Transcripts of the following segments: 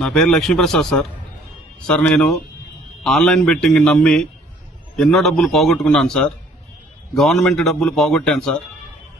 నా పేరు Lakshmi Prasad sir. Sir నేను ఆన్లైన్ బెట్టింగ్ నమ్మి ఎన్నో డబ్బులు పోగొట్టుకున్నాను సార్. గవర్నమెంట్ డబ్బులు పోగొట్టాను సార్.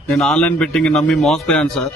నేను ఆన్లైన్ బెట్టింగ్ నమ్మి మోసపోయాను సార్.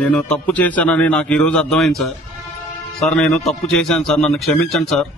నేను తప్పు చేశానని నాకు ఈరోజు అర్థమైంది సార్. సార్ నేను తప్పు చేశాను సార్, నన్ను క్షమించండి సార్.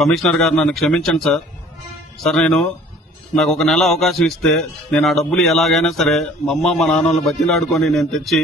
కమిషనర్ గారు నన్ను క్షమించండి సార్. సార్ నాకు ఒక నెల అవకాశం ఇస్తే నేను ఆ డబ్బులు ఎలాగైనా సరే మా అమ్మ మా నాన్నలు బతిలాడుకొని నేను తెచ్చి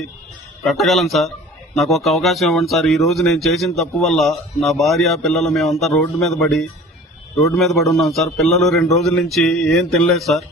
పెట్టగలను సార్. నాకు ఒక అవకాశం ఇవ్వండి సార్. ఈ రోజు నేను చేసిన తప్పు వల్ల నా భార్య పిల్లలు మేమంతా రోడ్డు మీద పడి ఉన్నాం సార్. పిల్లలు 2 రోజుల నుంచి ఏం తినలేదు సార్.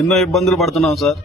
ఎన్నో ఇబ్బందులు పడుతున్నాం సార్.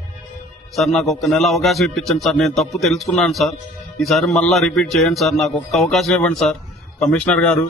సార్ నాకు ఒక నెల అవకాశం ఇప్పించండి సార్. నేను తప్పు తెలుసుకున్నాను సార్. ఈసారి మళ్ళా రిపీట్ చేయండి సార్. నాకు ఒక్క అవకాశం ఇవ్వండి సార్. కమిషనర్ గారు,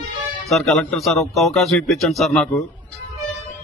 సార్ కలెక్టర్ సార్, ఒక్క అవకాశం ఇప్పించండి సార్ నాకు.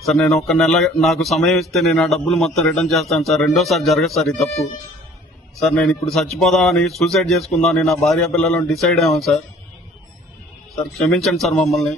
సార్ నేను ఒక నెల నాకు సమయం ఇస్తే నేను ఆ డబ్బులు మొత్తం రిటర్న్ చేస్తాను సార్. రెండోసారి జరగదు సార్ ఈ తప్పు. సార్ నేను ఇప్పుడు చచ్చిపోదామని, సూసైడ్ చేసుకుందామని నా భార్య పిల్లలను డిసైడ్ అయ్యాను సార్. సార్ క్షమించండి సార్ మమ్మల్ని.